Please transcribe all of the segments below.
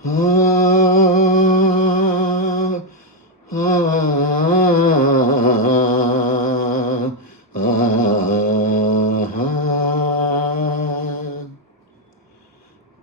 ಆ ಆ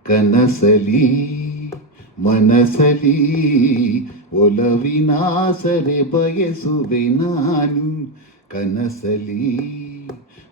ಕನಸಲಿ ಮನಸಲಿ ಒಲವಿನಾಸರೆ ಬಯಸುವೆ ನಾನು. ಕನಸಲಿ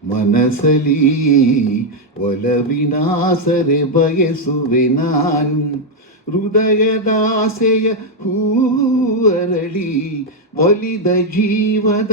ಮನಸಲಿ ಒಲವಿನಾಸರೆ ಬಯಸುವೆ ನಾನು. ಹೃದಯದಾಸೆಯ ಹೂವರಳಿ ಒಲಿದ ಜೀವದ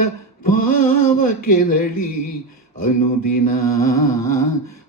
ಭಾವ ಕೆರಳಿ ಅನುದಿನ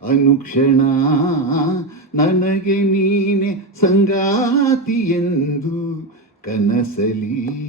ಅನುಕ್ಷಣ ನನಗೆ ನೀನೆ ಸಂಗಾತಿ ಎಂದು. ಕನಸಲಿ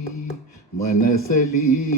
ಮನಸಲಿ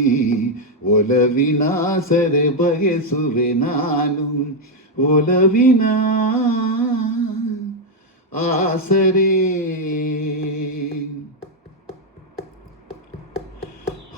ಒಲವಿನಾಸರೆ ಬಯಸುವೆ ನಾನು. ಒಲವಿನ ಆಸರೆ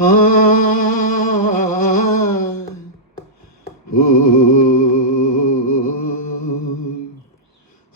ಆ ಓ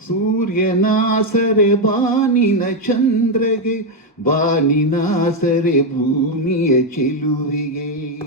ಸೂರ್ಯನಾಸರೆ ಬಾನಿನ ಚಂದ್ರಗೆ, ಬಾನಿನಾಸರೆ ಭೂಮಿಯ ಚೆಲುವಿಗೆ.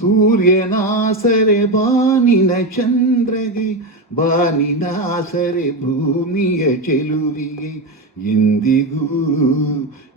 ಸೂರ್ಯನಾಸರೆ ಬಾನಿನ ಚಂದ್ರಗೆ, ಬಾನಿನಾಸರೆ ಭೂಮಿಯ ಚೆಲುವಿಗೆ. ಎಂದಿಗೂ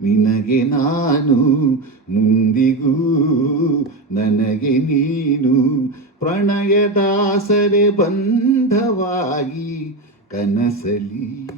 ನಿನಗೆ ನಾನು, ಮುಂದಿಗೂ ನನಗೆ ನೀನು. ಪ್ರಣಯದಾಸರೆ ಬಂಧವಾಗಿ ಕನಸಲಿ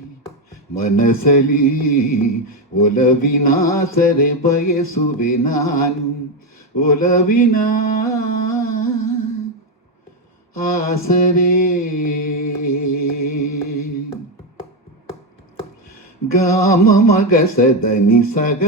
ಮನಸಲಿ ಒಲವಿನಾಸರೆ ಬಯಸುವೆ ನಾನು. ಒಲವಿನ ಆಸರೆ ಗಾಮ ಮಗಸದ ನಿಸಗ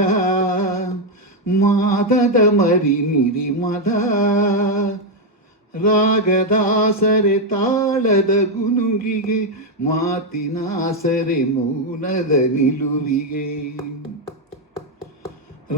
ಮಾದದ ಮರಿ ನಿರಿ ಮದ. ರಾಗದಾಸರೆ ತಾಳದ ಗುನುಗಿಗೆ, ಮಾತಿನಾಸರೆ ಮೌನದ ನಿಲುವಿಗೆ.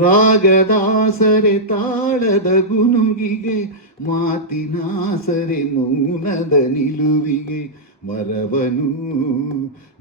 ರಾಗದಾಸರೆ ತಾಳದ ಗುನುಗಿಗೆ, ಮಾತಿನಾಸರೆ ಮೌನದ ನಿಲುವಿಗೆ. ಮರವನು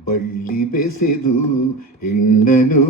ಬಳ್ಳಿ ಬೆಸೆದು, ಹೆಣ್ಣನು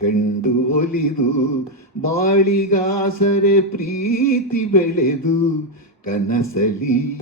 ಗಂಡು ಒಲಿದು, ಬಾಳಿಗಾಸರೆ ಪ್ರೀತಿ ಬೆಳೆದು. ಕನಸಲಿ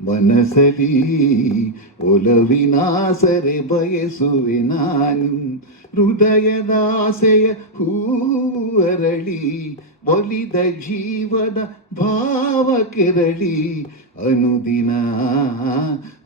ಮನಸಲಿ ಒಲವಿನಾಸರೆ ಬಯಸುವೆ ನಾನು. ಹೃದಯದಾಸೆಯ ಹೂವರಳಿ ಒಲಿದ ಜೀವದ ಭಾವ ಕೆರಳಿ ಅನುದಿನ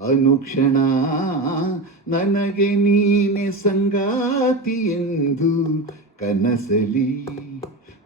ಅನುಕ್ಷಣ ನನಗೆ ನೀನೆ ಸಂಗಾತಿ ಎಂದು. ಕನಸಲಿ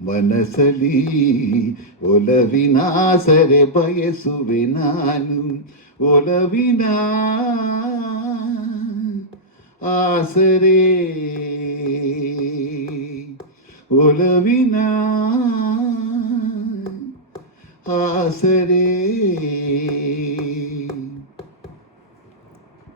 ಮನಸಲಿ ಒಲವಿನಾಸರೆ ಬಯಸುವೆ ನಾನು. ಒಲವಿನ ಆಸರೆ ಒಲವಿನ ಆಸರೆ.